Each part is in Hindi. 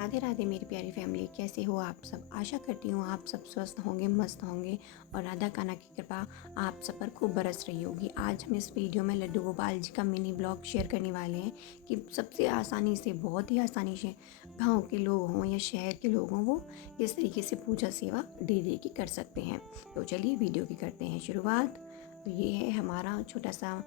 राधे राधे मेरी प्यारी फैमिली, कैसे हो आप सब। आशा करती हूँ आप सब स्वस्थ होंगे, मस्त होंगे और राधा कान्हा की कृपा आप सब पर खूब बरस रही होगी। आज हम इस वीडियो में लड्डू गोपाल जी का मिनी ब्लॉग शेयर करने वाले हैं कि सबसे आसानी से, बहुत ही आसानी से गांव के लोग हों या शहर के लोग हों, वो किस तरीके से पूजा सेवा डेली की कर सकते हैं। तो चलिए वीडियो की करते हैं शुरुआत। तो ये है हमारा छोटा सा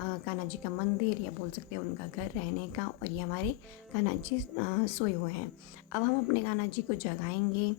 कान्हा जी का मंदिर, या बोल सकते हैं उनका घर रहने का, और ये हमारे कान्हा जी सोए हुए हैं। अब हम अपने कान्हा जी को जगाएंगे।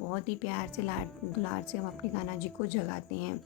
बहुत ही प्यार से, लाड दुलार से हम अपने कान्हा जी को जगाते हैं।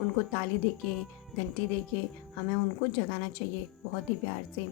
उनको ताली देके, घंटी देके हमें उनको जगाना चाहिए बहुत ही प्यार से।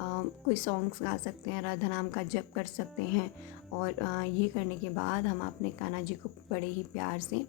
कोई सॉन्ग्स गा सकते हैं, राधा नाम का जप कर सकते हैं। और ये करने के बाद हम अपने कान्हा जी को बड़े ही प्यार से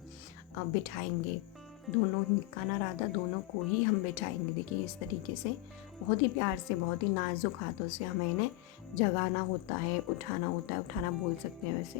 बिठाएंगे। दोनों ही, कान्हा राधा दोनों को ही हम बिठाएंगे। देखिए इस तरीके से बहुत ही प्यार से, बहुत ही नाजुक हाथों से हमें इन्हें जगाना होता है, उठाना होता है। उठाना बोल सकते हैं वैसे।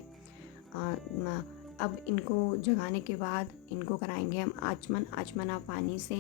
अब इनको जगाने के बाद इनको कराएंगे हम आचमन। आचमन आप पानी से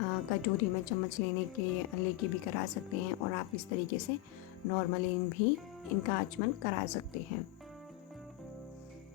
कटोरी में चम्मच लेके भी करा सकते हैं, और आप इस तरीके से नॉर्मली भी इनका आचमन करा सकते हैं।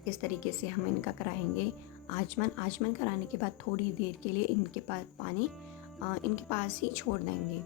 इस तरीके से हम इनका कराएंगे आचमन। आचमन कराने के बाद थोड़ी देर के लिए इनके पास पानी इनके पास ही छोड़ देंगे।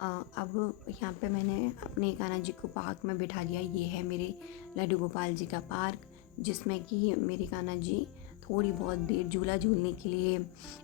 अब यहाँ पे मैंने अपने कान्हा जी को पार्क में बिठा दिया। ये है मेरे लड्डू गोपाल जी का पार्क, जिसमें कि मेरे कान्हा जी थोड़ी बहुत देर झूला झूलने के लिए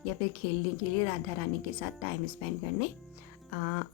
या फिर खेलने के लिए राधा रानी के साथ टाइम स्पेंड करने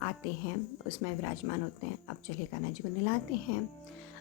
आते हैं, उसमें विराजमान होते हैं। अब चलिए कान्हा जी को नहलाते हैं।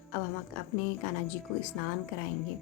अब हम अपने कान्हा जी को स्नान कराएंगे।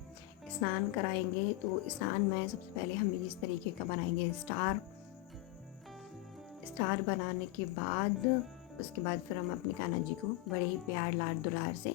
स्नान कराएंगे तो स्नान में सबसे पहले हम इस तरीके का बनाएंगे स्टार। स्टार बनाने के बाद उसके बाद फिर हम अपने कान्हा जी को बड़े ही प्यार, लाड दुलार से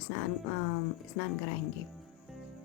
स्नान कराएंगे।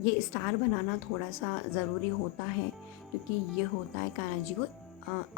ये स्टार बनाना थोड़ा सा ज़रूरी होता है, क्योंकि ये होता है कान्हा जी को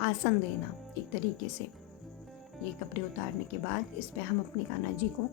आसन देना एक तरीके से। ये कपड़े उतारने के बाद इस पे हम अपने कान्हा जी को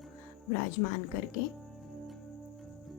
विराजमान करके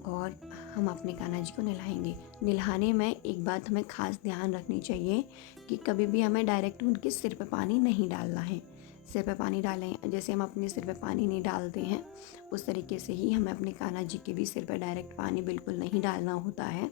और हम अपने कान्हा जी को नहलाएंगे। नहलाने में एक बात हमें ख़ास ध्यान रखनी चाहिए कि कभी भी हमें डायरेक्ट उनके सिर पे पानी नहीं डालना है। सिर पे पानी डालें, जैसे हम अपने सिर पे पानी नहीं डालते हैं, उस तरीके से ही हमें अपने कान्हा जी के भी सिर पे डायरेक्ट पानी बिल्कुल नहीं डालना होता है।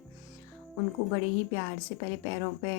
उनको बड़े ही प्यार से पहले पैरों पे,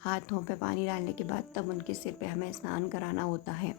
हाथों पे पानी डालने के बाद तब उनके सिर पे हमें स्नान कराना होता है।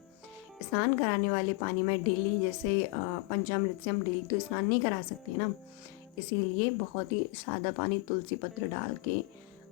स्नान कराने वाले पानी में डेली, जैसे पंचामृत से हम डेली तो स्नान नहीं करा सकते ना, इसीलिए बहुत ही सादा पानी, तुलसी पत्र डाल के,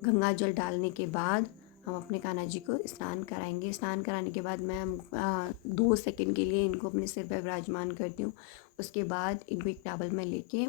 गंगा जल डालने के बाद हम अपने कान्हा जी को स्नान कराएंगे। स्नान कराने के बाद मैं 2 सेकंड के लिए इनको अपने सिर पर विराजमान करती हूँ। उसके बाद इनको एक टॉवल में लेके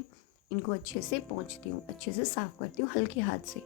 इनको अच्छे से पोंछती हूँ, अच्छे से साफ़ करती हूँ हल्के हाथ से।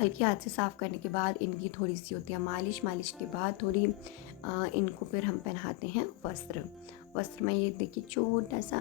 हल्के हाथ से साफ़ करने के बाद इनकी थोड़ी सी होती है मालिश। मालिश के बाद थोड़ी इनको फिर हम पहनाते हैं वस्त्र। वस्त्र में ये देखिए छोटा सा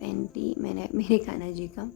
पैंटी मैंने मेरे कान्हा जी का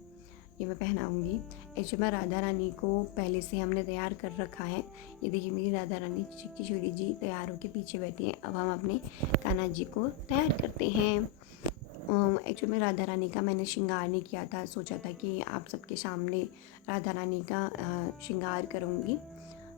ये मैं पहनाऊँगी। एक्चुअली मैं राधा रानी को पहले से हमने तैयार कर रखा है। ये देखिए मेरी राधा रानी किशोरी जी तैयार होकर पीछे बैठी हैं। अब हम अपने कान्हा जी को तैयार करते हैं। एक्चुअली में राधा रानी का मैंने श्रृंगार नहीं किया था, सोचा था कि आप सबके सामने राधा रानी का श्रृंगार करूँगी।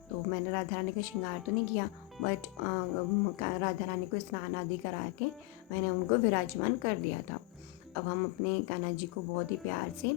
तो मैंने राधा रानी का श्रृंगार तो नहीं किया, बट राधा रानी को स्नान आदि करा के मैंने उनको विराजमान कर दिया था। अब हम अपने कान्हा जी को बहुत ही प्यार से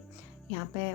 यहाँ पे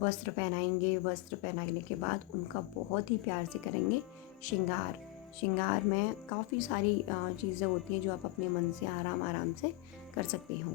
वस्त्र पहनाएंगे। वस्त्र पहनाने के बाद उनका बहुत ही प्यार से करेंगे श्रृंगार। श्रृंगार में काफ़ी सारी चीज़ें होती हैं जो आप अपने मन से आराम आराम से कर सकते हो।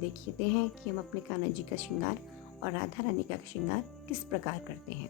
देखते हैं कि हम अपने कान्हा जी का श्रृंगार और राधा रानी का श्रृंगार किस प्रकार करते हैं।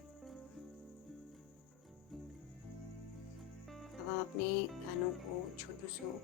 अब हम अपने कानों को छोटू सो,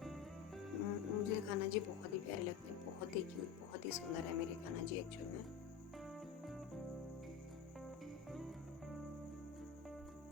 मुझे कान्हा जी बहुत ही प्यारे लगते हैं, बहुत ही क्यूट, बहुत ही सुंदर है मेरे कान्हा जी एक्चुअल में।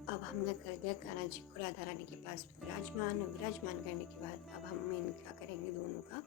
अब हमने कर दिया कान्हा जी को राधा रानी के पास विराजमान। विराजमान करने के बाद अब हम इनका करेंगे दोनों का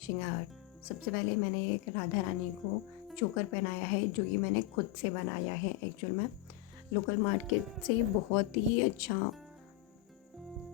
श्रृंगार। सबसे पहले मैंने एक राधा रानी को चोकर पहनाया है, जो कि मैंने खुद से बनाया है। एक्चुअल में लोकल मार्केट से बहुत ही अच्छा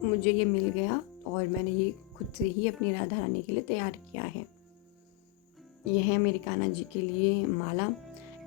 मुझे ये मिल गया, और मैंने ये खुद से ही अपनी राधा रानी के लिए तैयार किया है। यह है मेरे कान्हा जी के लिए माला।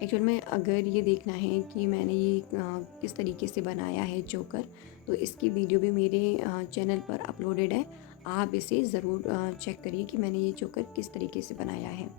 एक्चुअल में अगर ये देखना है कि मैंने ये किस तरीके से बनाया है चोकर, तो इसकी वीडियो भी मेरे चैनल पर अपलोडेड है। आप इसे ज़रूर चेक करिए कि मैंने ये चोकर किस तरीके से बनाया है।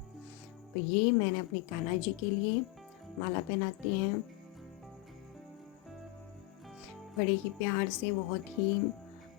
तो ये मैंने अपने कान्हा जी के लिए माला पहनाती हैं, बड़े ही प्यार से, बहुत ही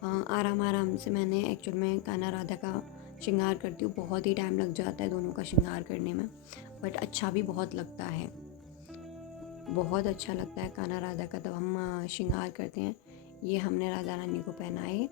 आराम आराम से मैंने एक्चुअल में कान्हा राधा का श्रृंगार करती हूँ। बहुत ही टाइम लग जाता है दोनों का श्रृंगार करने में, बट अच्छा भी बहुत लगता है, बहुत अच्छा लगता है कान्हा राधा का जब हम श्रृंगार करते हैं। ये हमने राधा रानी को पहनाए,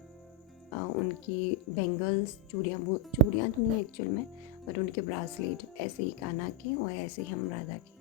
उनकी बेंगल्स, चूड़ियाँ तो नहीं एक्चुअल में, बट उनके ब्रासलेट ऐसे ही कान्हा के और ऐसे ही हम राधा के।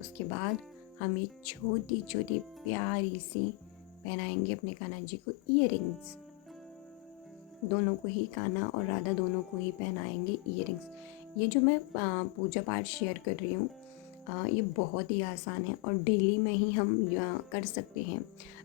उसके बाद हम एक छोटी छोटी प्यारी सी पहनाएंगे अपने कान्हा जी को ईयरिंग्स। दोनों को ही, कान्हा और राधा दोनों को ही पहनाएंगे ईयरिंग्स। ये जो मैं पूजा पाठ शेयर कर रही हूँ, ये बहुत ही आसान है और डेली में ही हम कर सकते हैं।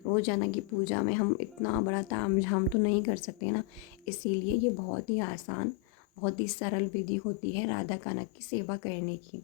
रोज़ाना की पूजा में हम इतना बड़ा तामझाम तो नहीं कर सकते ना, इसीलिए ये बहुत ही आसान, बहुत ही सरल विधि होती है राधा कान्हा की सेवा करने की।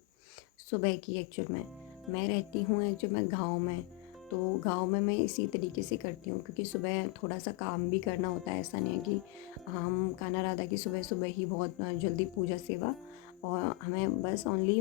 सुबह की एक्चुअल में मैं रहती हूँ एक्चुअल में गाँव में, तो गांव में मैं इसी तरीके से करती हूँ, क्योंकि सुबह थोड़ा सा काम भी करना होता है। ऐसा नहीं है कि हम कान्हा राधा की सुबह सुबह ही बहुत जल्दी पूजा सेवा, और हमें बस ओनली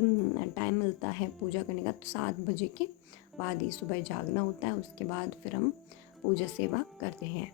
टाइम मिलता है पूजा करने का तो 7 बजे के बाद ही सुबह जागना होता है, उसके बाद फिर हम पूजा सेवा करते हैं।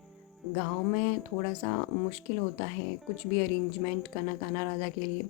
गांव में थोड़ा सा मुश्किल होता है कुछ भी अरेंजमेंट करना कान्हा राधा के लिए,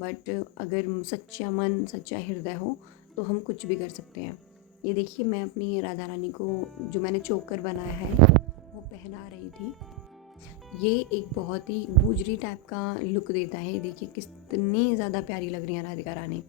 बट अगर सच्चा मन, सच्चा हृदय हो तो हम कुछ भी कर सकते हैं। ये देखिए, मैं अपनी राधा रानी को जो मैंने चोकर बनाया है वो पहना रही थी। ये एक बहुत ही गुजरी टाइप का लुक देता है। देखिए कितनी ज़्यादा प्यारी लग रही है राधिका रानी।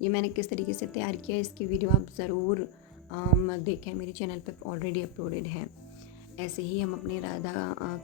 ये मैंने किस तरीके से तैयार किया है, इसकी वीडियो आप ज़रूर देखें, मेरे चैनल पर ऑलरेडी अपलोडेड है। ऐसे ही हम अपनी राधा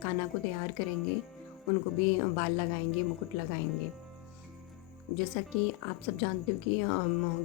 कान्हा को तैयार करेंगे, उनको भी बाल लगाएंगे, मुकुट लगाएंगे। जैसा कि आप सब जानते हो कि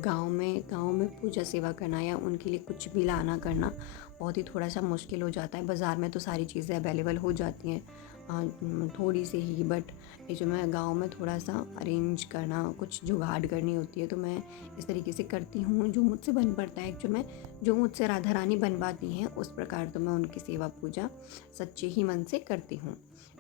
गांव में पूजा सेवा करना या उनके लिए कुछ भी लाना करना बहुत ही थोड़ा सा मुश्किल हो जाता है। बाज़ार में तो सारी चीज़ें अवेलेबल हो जाती हैं थोड़ी सी ही, बट ये जो मैं गांव में थोड़ा सा अरेंज करना, कुछ जुगाड़ करनी होती है, तो मैं इस तरीके से करती हूँ जो मुझसे बन पड़ता है। एक्चुअल में जो मुझसे राधा रानी बनवाती हैं उस प्रकार तो मैं उनकी सेवा पूजा सच्चे ही मन से करती हूँ।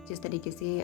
जिस तरीके से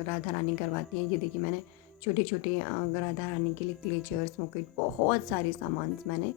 राधा रानी करवाती हैं, ये देखिए मैंने छोटे छोटे राधा रानी के लिए क्लेचर्स, मुकुट, बहुत सारे सामान मैंने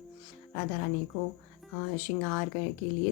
राधा रानी को श्रृंगार के लिए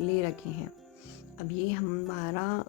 ले रखे हैं। अब ये हमारा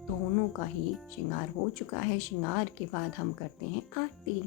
दोनों का ही श्रृंगार हो चुका है। श्रृंगार के बाद हम करते हैं आरती।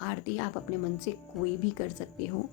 आरती आप अपने मन से कोई भी कर सकते हो,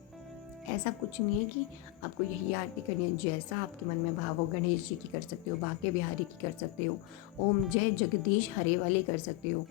ऐसा कुछ नहीं है कि आपको यही आरती करनी है। जैसा आपके मन में भाव हो, गणेश जी की कर सकते हो, बांके बिहारी की कर सकते हो, ओम जय जगदीश हरे वाली कर सकते हो।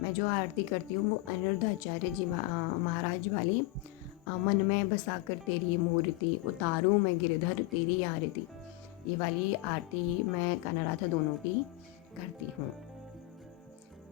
मैं जो आरती करती हूँ वो अनिरुद्धाचार्य जी महाराज वाली, मन में बसाकर तेरी मूर्ति उतारूँ मैं गिरधर तेरी आरती, ये वाली आरती मैं कान्हा राधा दोनों की करती हूँ।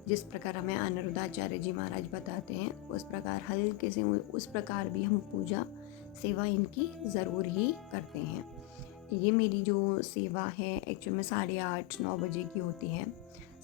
जिस प्रकार हमें अनिरुद्धाचार्य जी महाराज बताते हैं उस प्रकार हल्के से उस प्रकार भी हम पूजा सेवा इनकी ज़रूर ही करते हैं। ये मेरी जो सेवा है एक्चुअल में 8:30-9 बजे की होती है।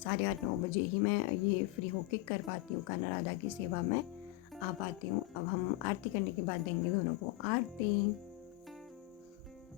8:30-9 बजे ही मैं ये फ्री होके कर पाती हूँ, कान्हा राधा की सेवा में आ पाती हूँ। अब हम आरती करने के बाद देंगे दोनों को आरती।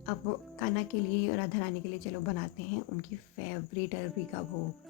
अब कान्हा के लिए, राधा रानी के लिए चलो बनाते हैं उनकी फेवरेट अरबी का भोग।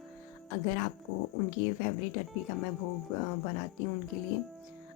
अगर आपको उनकी फेवरेट अरबी का मैं भोग बनाती हूँ उनके लिए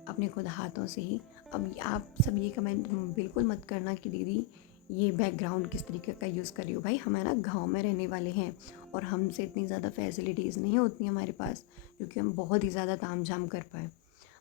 अपने खुद हाथों से ही। अब आप सब ये कमेंट बिल्कुल मत करना कि दीदी ये बैकग्राउंड किस तरीके का यूज़ कर रही हो। भाई हमारा गांव में रहने वाले हैं और हमसे इतनी ज़्यादा फैसिलिटीज़ नहीं होती हमारे पास, क्योंकि हम बहुत ही ज़्यादा तामझाम कर पाए।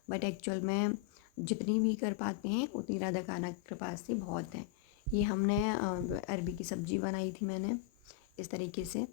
बट एक्चुअल में जितनी भी कर पाते हैं उतनी राधा कान्हा की कृपा से बहुत है। ये हमने अरबी की सब्ज़ी बनाई थी मैंने इस तरीके से।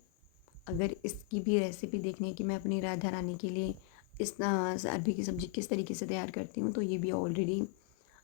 अगर इसकी भी रेसिपी देखनी है कि मैं अपनी राधा रानी के लिए इस अरबी की सब्ज़ी किस तरीके से तैयार करती हूँ, तो ये भी ऑलरेडी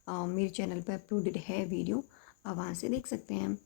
मेरे चैनल पर अपलोडेड है वीडियो, आप वहाँ से देख सकते हैं।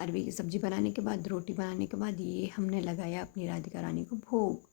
अरबी की सब्ज़ी बनाने के बाद, रोटी बनाने के बाद ये हमने लगाया अपनी राधिका रानी को भोग।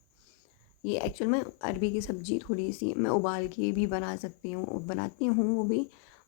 ये एक्चुअल में अरबी की सब्ज़ी थोड़ी सी मैं उबाल के भी बना सकती हूँ, बनाती हूँ वो भी,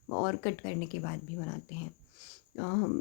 और कट करने के बाद भी बनाते हैं।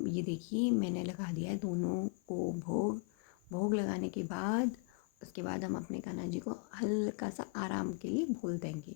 ये देखिए मैंने लगा दिया है दोनों को भोग। भोग लगाने के बाद उसके बाद हम अपने कान्हा जी को हल्का सा आराम के लिए बोल देंगे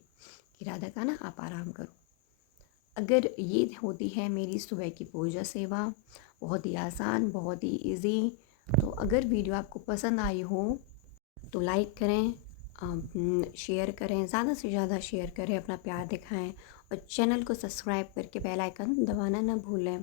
कि राधा कान्हा आप आराम करो। अगर ये होती है मेरी सुबह की पूजा सेवा, बहुत ही आसान, बहुत ही इजी। तो अगर वीडियो आपको पसंद आई हो तो लाइक करें, शेयर करें, ज़्यादा से ज़्यादा शेयर करें, अपना प्यार दिखाएं और चैनल को सब्सक्राइब करके बेल आइकन दबाना ना भूलें।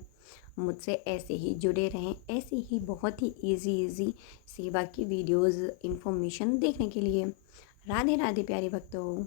मुझसे ऐसे ही जुड़े रहें, ऐसी ही बहुत ही इजी सेवा की वीडियोस इन्फॉर्मेशन देखने के लिए। राधे राधे प्यारे भक्तों।